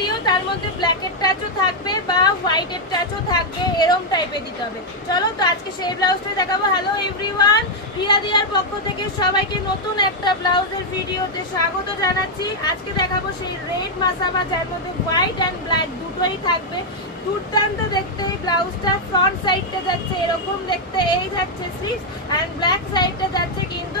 দিও, তার মধ্যে ব্ল্যাকের টাচও থাকবে বা হোয়াইটের টাচও থাকবে, এরকম টাইপের দিতে হবে। চলো তো আজকে সেই ব্লাউজটা দেখাবো। হ্যালো এভরিওয়ান, প্রিয়া দিয়ার পক্ষ থেকে সবাইকে নতুন একটা ব্লাউজের ভিডিওতে স্বাগত জানাচ্ছি। আজকে দেখাবো সেই রেড মাসাবা, যার মধ্যে হোয়াইট অ্যান্ড ব্ল্যাক দুটোই থাকবে। দুর্দান্ত দেখতে এই ব্লাউজটা। ফ্রন্ট সাইডটা যাচ্ছে এরকম দেখতে, এই যাচ্ছে স্লিভস, অ্যান্ড ব্ল্যাক সাইডটা যাচ্ছে কিন্তু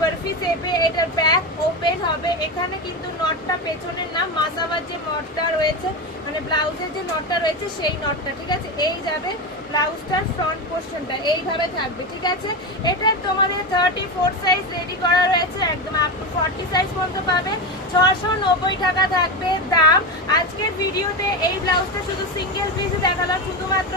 বরফি শেপে। এটার ব্যাক ওপেন হবে। এখানে কিন্তু নটটা পেছনের না, মাসাবার যে নটটা রয়েছে, মানে ব্লাউজের যে নটটা রয়েছে সেই নটটা, ঠিক আছে? এই যাবে ব্লাউজটার ফ্রন্ট পোর্শনটা, এইভাবে থাকবে, ঠিক আছে? এটা তোমাদের 34 সাইজ রেডি করা রয়েছে, একদম আপ টু 40 সাইজ পর্যন্ত পাবে। 690 টাকা থাকবে দাম। আজকের ভিডিওতে এই ব্লাউজটা শুধু সিঙ্গেল পিস দেখালাম, শুধুমাত্র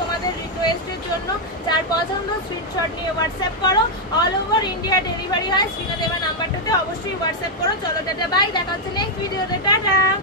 তোমাদের রিকোয়েস্টের জন্য। যার পছন্দ স্ক্রিনশট নিয়ে হোয়াটসঅ্যাপ করো। অল ওভার ইন্ডিয়া ডেলিভারি হয়। স্ক্রিনে দেওয়া নাম্বারটাতে অবশ্যই হোয়াটসঅ্যাপ করো। চলো টাটা, বাই, দেখা হচ্ছে নেক্সট ভিডিওতে। টাটা।